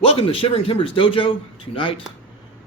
Welcome to Shivering Timbers Dojo. Tonight,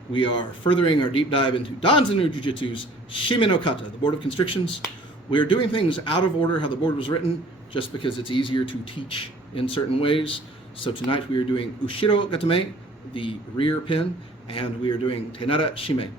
we are furthering our deep dive into Danzanryu Jujitsu's Shime no Kata, the board of constrictions. We are doing things out of order how the board was written, just because it's easier to teach in certain ways. So tonight we are doing Ushiro Gatame, the rear pin, and we are doing Tenada Shime.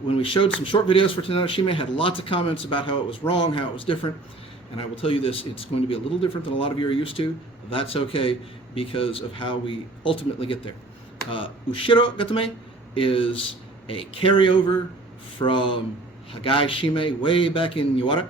When we showed some short videos for Tenada Shime, had lots of comments about how it was wrong, how it was different. And I will tell you this, it's going to be a little different than a lot of you are used to. That's okay, because of how we ultimately get there. Ushiro Gatame is a carryover from Hagai Shime way back in Iwara,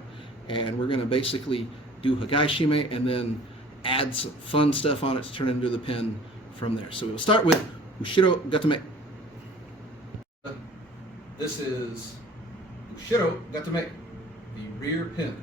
and we're going to basically do Hagai Shime and then add some fun stuff on it to turn it into the pin from there. So we'll start with Ushiro Gatame. This is Ushiro Gatame, the rear pin.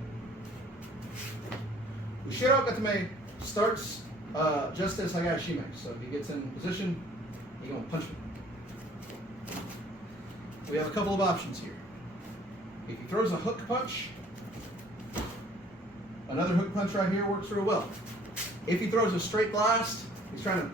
Ushiro Gatame starts just as Hagai Shime. So if he gets in position, he's going to punch me. We have a couple of options here. If he throws a hook punch, another hook punch right here works real well. If he throws a straight blast, he's trying to,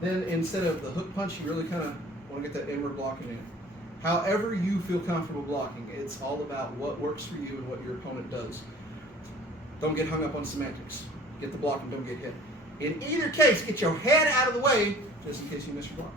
then instead of the hook punch, you really kind of want to get that inward blocking in. However you feel comfortable blocking, it's all about what works for you and what your opponent does. Don't get hung up on semantics. Get the block and don't get hit. In either case, get your head out of the way just in case you miss your block.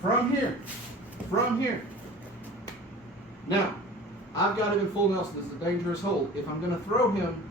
From here. Now, I've got him in full Nelson. This is a dangerous hold. If I'm going to throw him,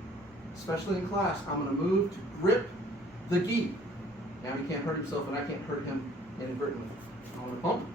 especially in class, I'm going to move to grip the gi. Now he can't hurt himself and I can't hurt him inadvertently. I'm going to pump.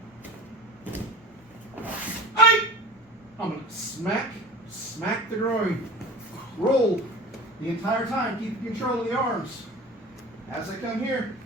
I'm going to smack the groin. Roll the entire time. Keep control of the arms. As I come here,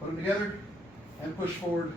put them together and push forward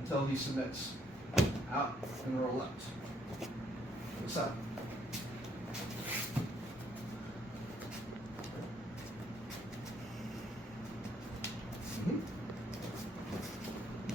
until he submits. Out and roll out. To the side.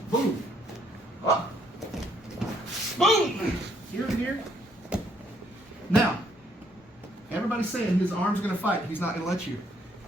Boom. Up. Boom. Here to here. Now, everybody's saying his arm's going to fight. He's not going to let you.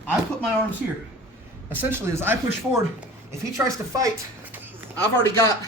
I put my arms here. Essentially, as I push forward, if he tries to fight, I've already got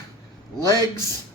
legs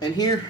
and here.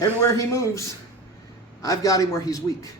Everywhere he moves, I've got him where he's weak.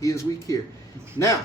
He is weak here. Now,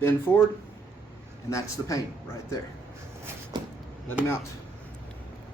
bend forward, and that's the pain right there. Let him out,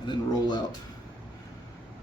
and then roll out.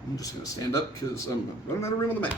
I'm just going to stand up because I'm running out of room on the mat.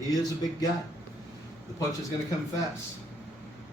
He is a big guy. The punch is going to come fast.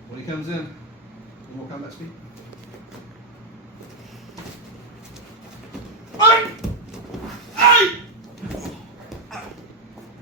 When he comes in, more combat speed.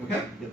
Okay? Yep.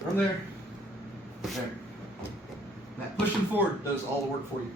From there. There. That pushing forward does all the work for you.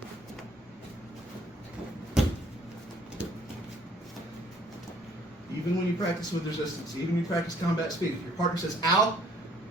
Even when you practice with resistance, even when you practice combat speed, if your partner says, ow,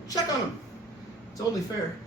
check on him. It's only fair.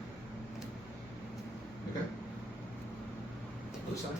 Okay? Other side.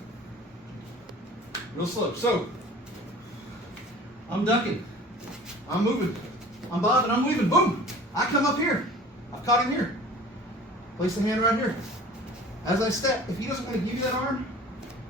Real slow. So, I'm ducking. I'm moving. I'm bobbing. I'm weaving. Boom! I come up here. I've caught him here. Place the hand right here. As I step, if he doesn't want to give you that arm,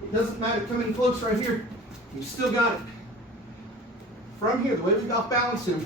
it doesn't matter. Come in close right here. You still got it. From here, the way we off balance him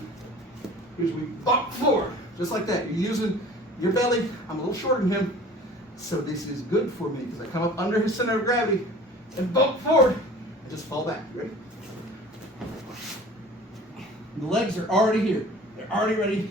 is we bump forward, just like that. You're using your belly. I'm a little shorter than him, so this is good for me because I come up under his center of gravity and bump forward and just fall back. Ready? The legs are already here. They're already ready.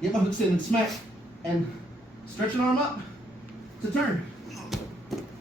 Get my hooks in and smack and stretch an arm up to turn.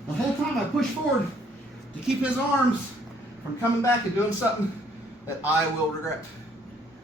The whole time I push forward to keep his arms from coming back and doing something that I will regret.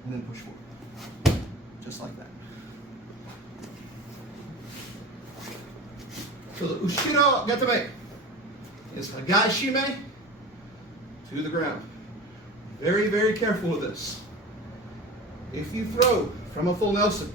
And then push forward. Just like that. So the Ushiro Gatame is Hagai Shime to the ground. Very, very careful with this. If you throw from a full Nelson,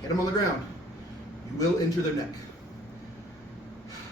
hit them on the ground, you will injure their neck.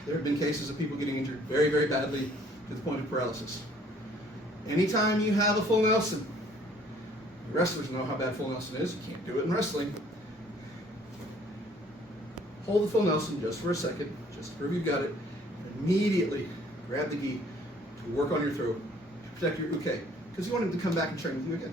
There have been cases of people getting injured very, very badly to the point of paralysis. Anytime you have a full Nelson, wrestlers know how bad full Nelson is. You can't do it in wrestling. Hold the full Nelson just for a second, just to prove you've got it, and immediately grab the gi to work on your throat to protect your uke, because you want him to come back and train with you again.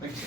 Thank you, sir.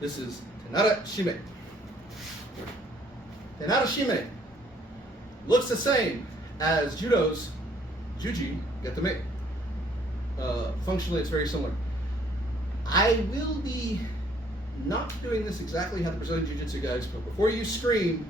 This is Tenada Shime. Tenada Shime looks the same as Judo's Juji Gatame. Functionally, it's very similar. I will be not doing this exactly how the Brazilian Jiu-Jitsu guys, but before you scream,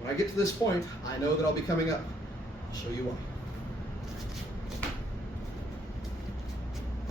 when I get to this point, I know that I'll be coming up. I'll show you why.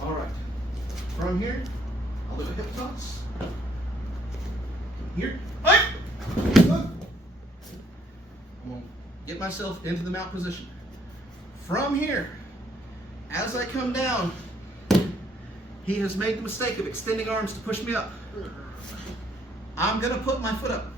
All right. From here, I'll do a hip toss. Here. I'm going to get myself into the mount position. From here, as I come down, he has made the mistake of extending arms to push me up. I'm going to put my foot up.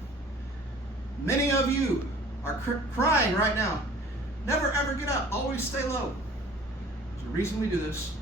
Many of you are crying right now. Never ever get up. Always stay low. There's a reason we do this.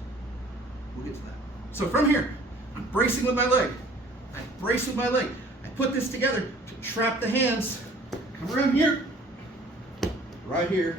We'll get to that. So from here, I'm bracing with my leg. I brace with my leg. I put this together to trap the hands. Come around here. Right here.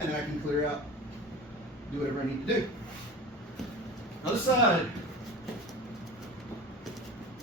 And I can clear out. Do whatever I need to do. Other side.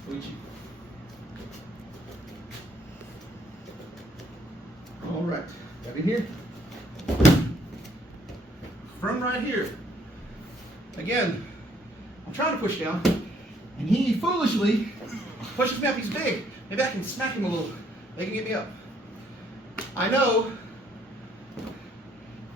Uchi. All right. Got in here. From right here. Again, I'm trying to push down, and he foolishly pushes me up. He's big. Maybe I can smack him a little. They can get me up. I know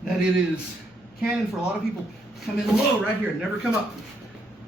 that it is canon for a lot of people to come in low right here and never come up.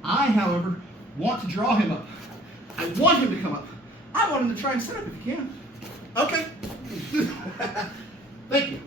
I, however, want to draw him up. I want him to come up. I want him to try and sit up if he can. Okay. Thank you.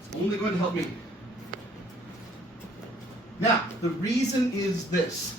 It's only going to help me. Now, the reason is this.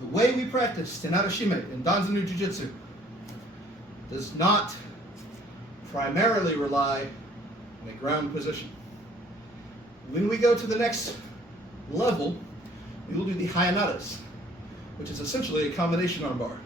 The way we practice Tenada Shime in Danzanryu Jiu-Jitsu does not primarily rely on a ground position. When we go to the next level, we will do the Hayanadas, which is essentially a combination armbar.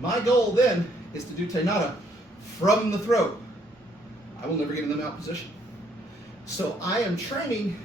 My goal then is to do Tenada from the throat. I will never get in the mount position. So I am training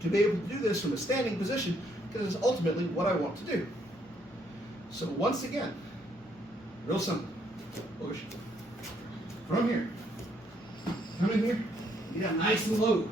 to be able to do this from a standing position because it's ultimately what I want to do. So once again, real simple. Push. From here. Come in here. Get down nice and low.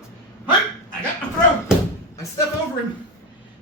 Right, I got my throat. I step over him.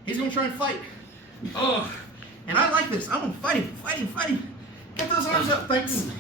He's going to try and fight. Oh, and I like this. I'm going to fight him, fight him, fight him. Get those arms up, thanks.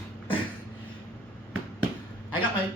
I got my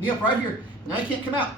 knee up right here. Now he can't come out.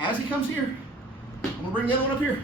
As he comes here, I'm going to bring the other one up here.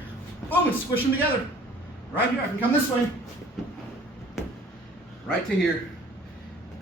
Boom, and squish them together. Right here, I can come this way. Right to here.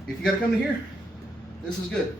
If you got to come to here, this is good.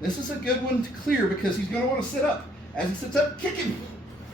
This is a good one to clear because he's going to want to sit up. As he sits up, kick him.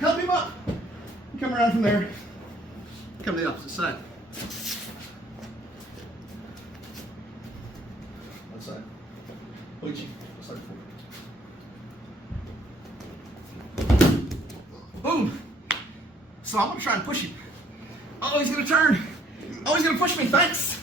Help him up. Come around from there. Come to the opposite side. One side. Uchi. Side forward. Boom. So I'm going to try and push him. Oh, he's going to turn. Oh, he's going to push me. Thanks.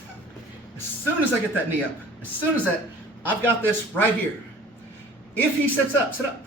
As soon as I get that knee up, as soon as that, I've got this right here. If he sits up, sit up.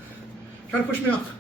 Try to push me off.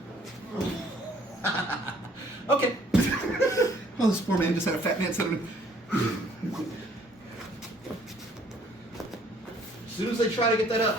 Okay. Oh, this poor man just had a fat man sit on him. As soon as they try to get that up,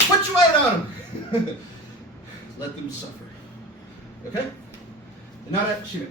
put your weight on them. Let them suffer. Okay? Tenada Shime.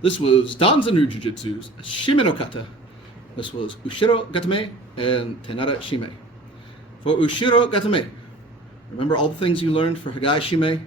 This was Danzanryu Jiu-Jitsu's Shime no Kata. This was Ushiro Gatame and Tenada Shime. For Ushiro Gatame, remember all the things you learned for Hagai Shime,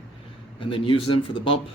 and then use them for the bump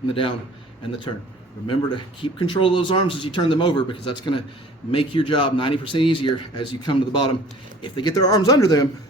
and the down and the turn. Remember to keep control of those arms as you turn them over, because that's going to make your job 90% easier as you come to the bottom. If they get their arms under them,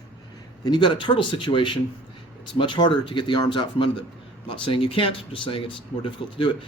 then you've got a turtle situation. It's much harder to get the arms out from under them. I'm not saying you can't, I'm just saying it's more difficult to do it.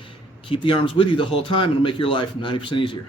Keep the arms with you the whole time, and it'll make your life 90% easier.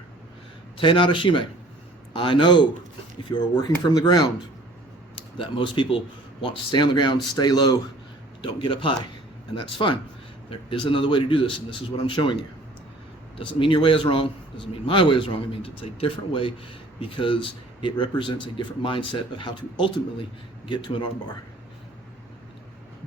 Tenada Shime. I know if you are working from the ground that most people want to stay on the ground, stay low, don't get up high, and that's fine. There is another way to do this, and this is what I'm showing you. Doesn't mean your way is wrong, doesn't mean my way is wrong, it means it's a different way because it represents a different mindset of how to ultimately get to an armbar.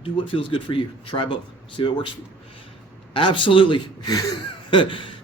Do what feels good for you. Try both. See what works for you. Absolutely.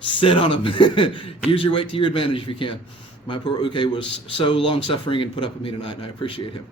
Sit on them. Use your weight to your advantage if you can. My poor Uke was so long-suffering and put up with me tonight, and I appreciate him.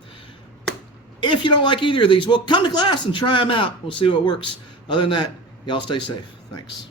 If you don't like either of these, well, come to class and try them out. We'll see what works. Other than that, y'all stay safe. Thanks.